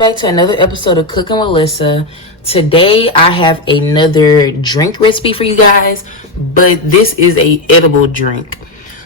Back to another episode of Cooking with Lyssa. Today I have another drink recipe for you guys, but this is a edible drink.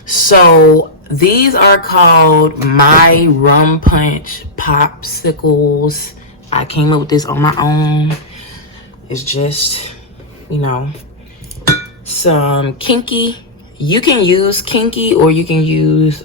So these are called my rum punch popsicles. I came up with this on my own. It's just, you know, some kinky. You can use kinky or you can use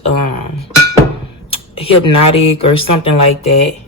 hypnotic or something like that.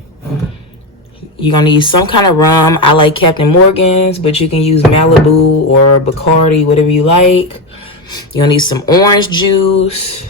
You're gonna need some kind of rum. I like Captain Morgan's, but you can use Malibu or Bacardi, whatever you like. You'll need some orange juice,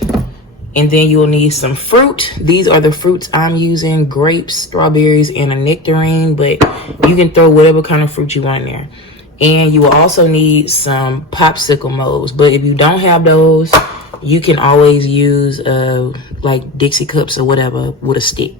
and then you'll need some fruit. These are the fruits I'm using: grapes, strawberries, and a nectarine, but you can throw whatever kind of fruit you want in there. And you will also need some popsicle molds, but if you don't have those, you can always use like Dixie cups or whatever with a stick.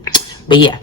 But yeah.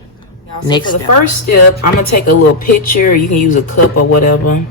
So next, for the first step, I'm gonna take a little pitcher. You can use a cup or whatever.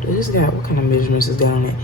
This got, what kind of measurements is got on it?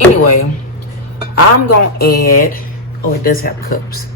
Anyway, I'm gonna add, oh, it does have cups.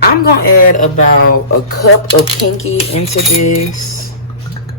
I'm gonna add about a cup of kinky into this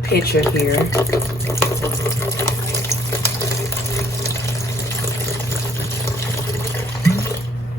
pitcher here.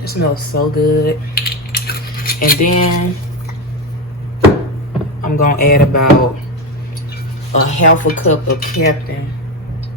It smells so good. And then I'm gonna add about a half a cup of Captain.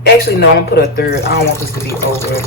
Actually, no, I'm gonna put a third. I don't want this to be over the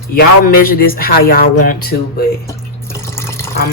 top. Y'all measure this how y'all want to, but I'm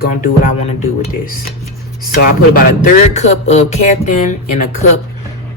gonna do what I want to do with this. So I put about a third cup of Captain and a cup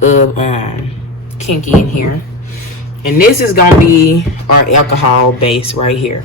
of kinky in here. And this is gonna be our alcohol base right here.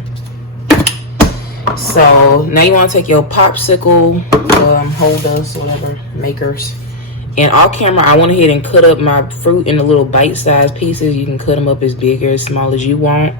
So now you want to take your popsicle holders, whatever, makers. And off camera, I went ahead and cut up my fruit into little bite-sized pieces. You can cut them up as big or as small as you want.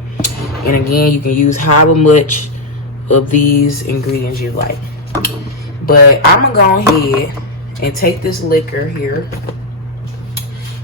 And again, you can use however much of these ingredients you like. But I'm going to go ahead and take this liquor here.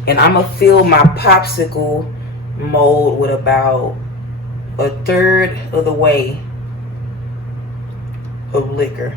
And I'm going to fill my popsicle mold with about a third of the way of liquor.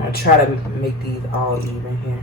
I'll try to make these all even here.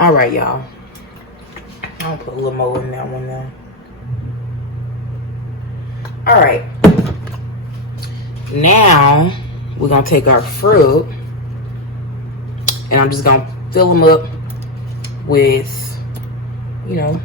All right, y'all. I'll put a little more in that one now. All right. Now we're gonna take our fruit, and I'm just gonna fill them up with, you know,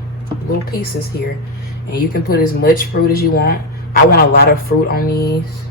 little pieces here. And you can put as much fruit as you want. I want a lot of fruit on these.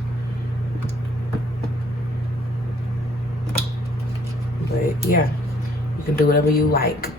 But yeah, you can do whatever you like.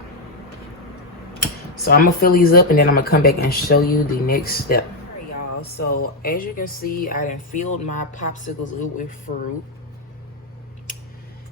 So I'm gonna fill these up, and then I'm gonna come back and show you the next step. All right, y'all. So as you can see, I done filled my popsicles up with fruit.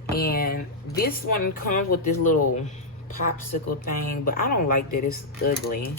And this one comes with this little popsicle thing, but I don't like that. It's ugly.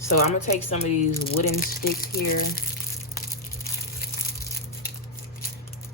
So I'm gonna take some of these wooden sticks here,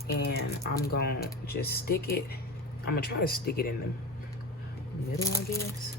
and I'm gonna just stick it. I'm gonna try to stick it in the middle, I guess.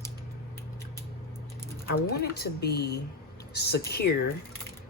I want it to be secure,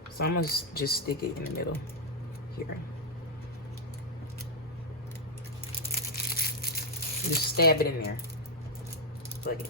so I'm gonna just stick it in the middle here. Just stab it in there. Plug it.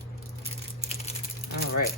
All right.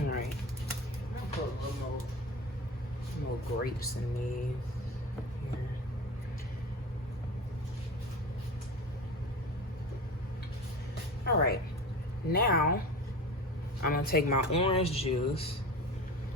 All right. I'll put a little more grapes in these here. All right, now I'm gonna take my orange juice,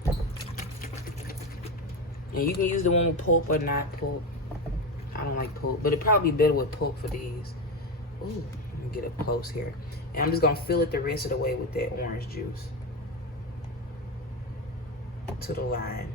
and you can use the one with pulp or not pulp. I don't like pulp, but it'd probably be better with pulp for these. Ooh, let me get up close here. And I'm just gonna fill it the rest of the way with that orange juice. to the line.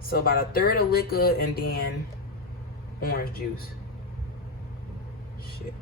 So about a third of liquor and then orange juice. Shit.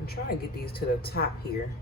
I'm trying to get these to the top here.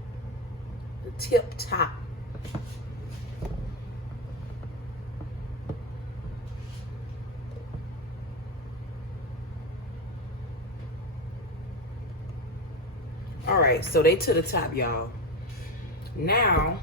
The tip top. All right, so they to the top, y'all. Now,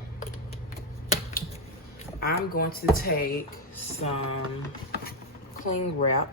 I'm going to take some cling wrap,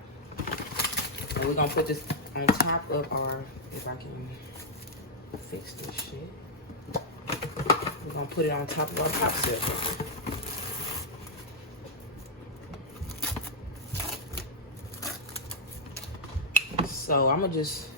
and we're gonna put this on top of our, if I can fix this shit. We're gonna put it on top of our popsicle. So I'm gonna just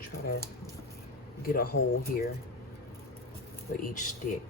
try to get a hole here for each stick.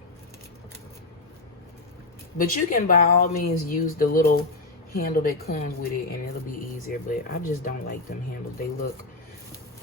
But you can by all means use the little handle that comes with it and it'll be easier, but I just don't like them handles. They look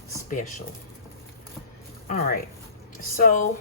special. All right, so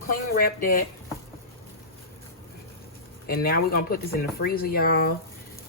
cling wrap that. And now we're gonna put this in the freezer, y'all,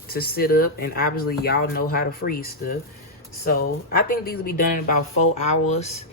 to sit up. And obviously y'all know how to freeze stuff. So I think these will be done in about 4 hours.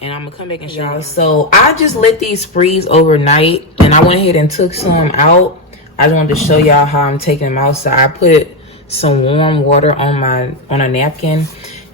And I'm gonna come back and show y'all. So I just let these freeze overnight and I went ahead and took some out. I just wanted to show y'all how I'm taking them out. So I put some warm water on a napkin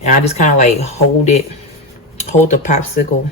and I just kind of like hold the popsicle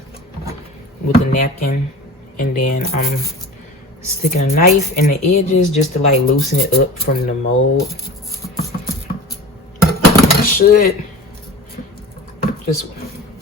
with the napkin, and then I'm sticking a knife in the edges just to like loosen it up from the mold. It should just,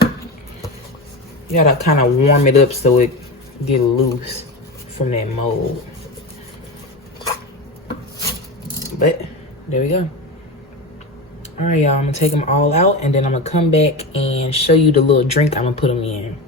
you gotta kind of warm it up so it get loose from that mold. But there we go. All right, y'all, I'm gonna take them all out and then I'm gonna come back and show you the little drink I'm gonna put them in.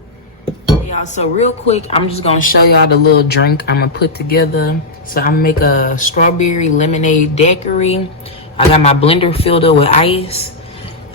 Y'all, so real quick, I'm just gonna show y'all the little drink I'm gonna put together. So I'm gonna make a strawberry lemonade daiquiri. I got my blender filled up with ice.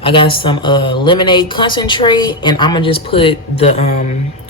I got some lemonade concentrate, and I'm gonna just put the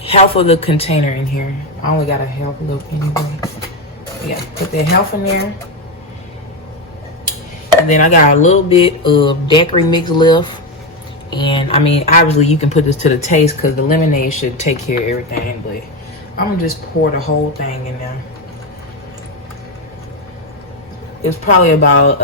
half of the container in here. I only got a half look anyway. Yeah, put that half in there. And then I got a little bit of daiquiri mix left. And I mean, obviously you can put this to the taste because the lemonade should take care of everything, but I'm gonna just pour the whole thing in there. It's probably about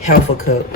half a cup.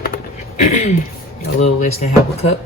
A little less than half a cup.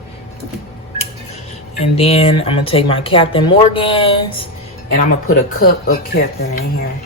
And then I'm gonna take my Captain Morgan's and I'm gonna put a cup of Captain in here.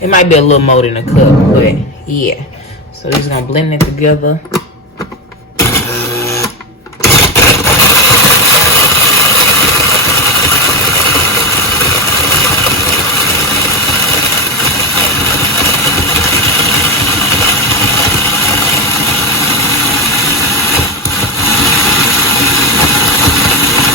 It might be a little more than a cup, but yeah. So just gonna blend it together.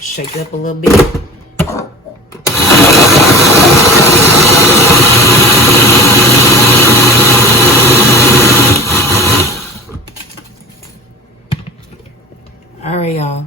Shake it up a little bit. All right, y'all.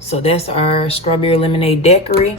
So that's our strawberry lemonade daiquiri.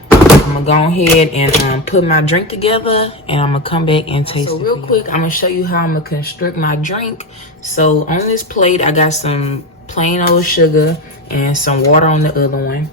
I'm gonna go ahead and put my drink together, and I'm gonna come back and taste it. So real quick, I'm gonna show you how I'm gonna construct my drink. So on this plate, I got some plain old sugar and some water on the other one.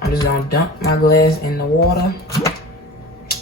I'm just gonna dump my glass in the water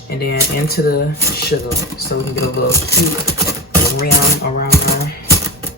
and then into the sugar so we can get a little cute rim around our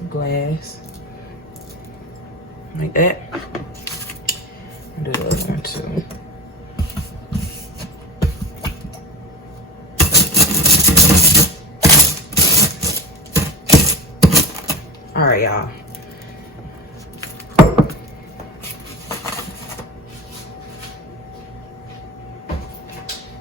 glass. Like that. And do the other one too. All right, y'all.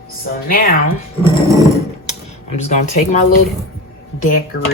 So now, I'm just gonna take my little daiquiri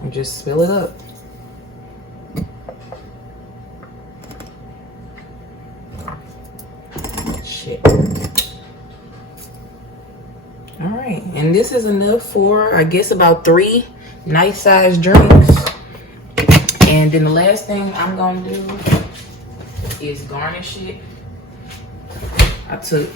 and just fill it up. Shit. All right, and this is enough for, I guess, about 3 nice sized drinks. And then the last thing I'm gonna do is garnish it. I took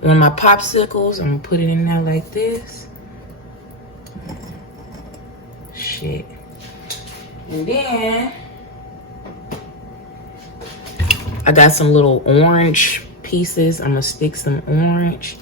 one of my popsicles, I'm gonna put it in there like this. Shit. And then I got some little orange pieces. I'm gonna stick some orange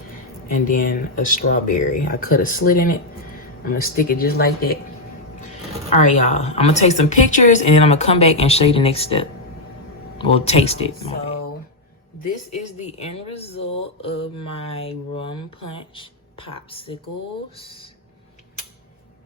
and then a strawberry. I cut a slit in it. I'm gonna stick it just like that. All right, y'all. I'm gonna take some pictures and then I'm gonna come back and show you the next step. We'll taste it. So this is the end result of my rum punch popsicles.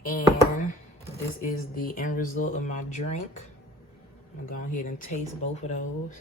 And this is the end result of my drink. I'm gonna go ahead and taste both of those.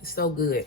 It's so good.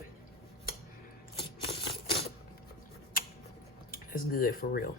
It's good for real.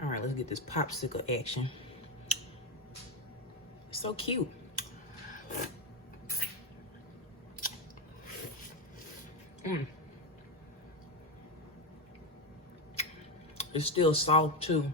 All right, let's get this popsicle action. It's so cute. It's still soft too.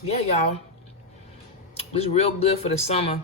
Yeah, y'all. It's real good for the summer.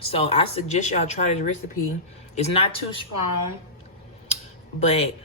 So I suggest y'all try this recipe. It's not too strong, but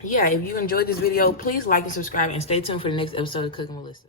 yeah, if you enjoyed this video, please like and subscribe and stay tuned for the next episode of Cooking with Lyssa.